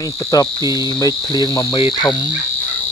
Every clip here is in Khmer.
នេះបន្ទាប់ពីមេឃភ្លៀងមកមេធំ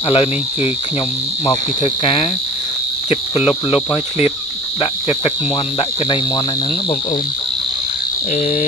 ឥឡូវនេះគឺខ្ញុំមកពីធ្វើការចិត្តប្រលប់ហើយឆ្លៀតដាក់ចិត្តទឹកមន់ដាក់ចំណៃមន់ហ្នឹងបងប្អូន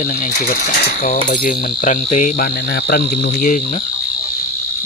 នឹងឯងជីវិតកសិករបើយើងមិនប្រឹងទេបានអ្នកណាប្រឹងជំនួសយើងណា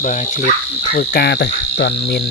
បាទឆ្លៀតធ្វើការទៅតន់មាន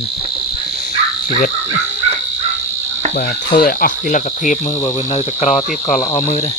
ជីវិតបាទធ្វើឲ្យអស់ពីលទ្ធភាពមើលបើវានៅតែក្រទៀតក៏ល្អមើលដែរ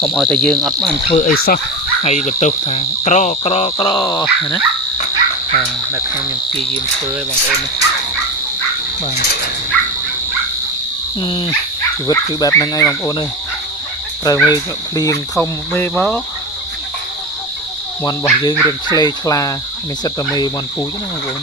កុំឲ្យតែយើងអត់បានធ្វើអីសោះហើយបន្ទោសថាក្រណាបាទខ្ញុំព្យាយាមធ្វើឲ្យបងប្អូនបាទជីវិតគឺបែបហ្នឹងឯងបងប្អូនអើយត្រូវមេភ្លៀងធំមេមកមន់របស់យើងរៀងឆ្លេឆ្លានេះសិតតែមេមន់ពូជណាបងប្អូន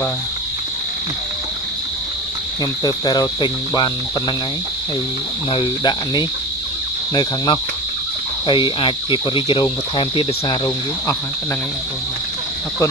បាទខ្ញុំទៅតែរកទិញបានប៉ុណ្្នឹងឯងហើយនៅដាក់នេះនៅខាងនោះហើយអាចជាបរិយារោងបន្ថែមទៀតដោយសាររោងយើងអស់ហើយប៉ុណ្្នឹងឯងបងប្អូនអរគុណ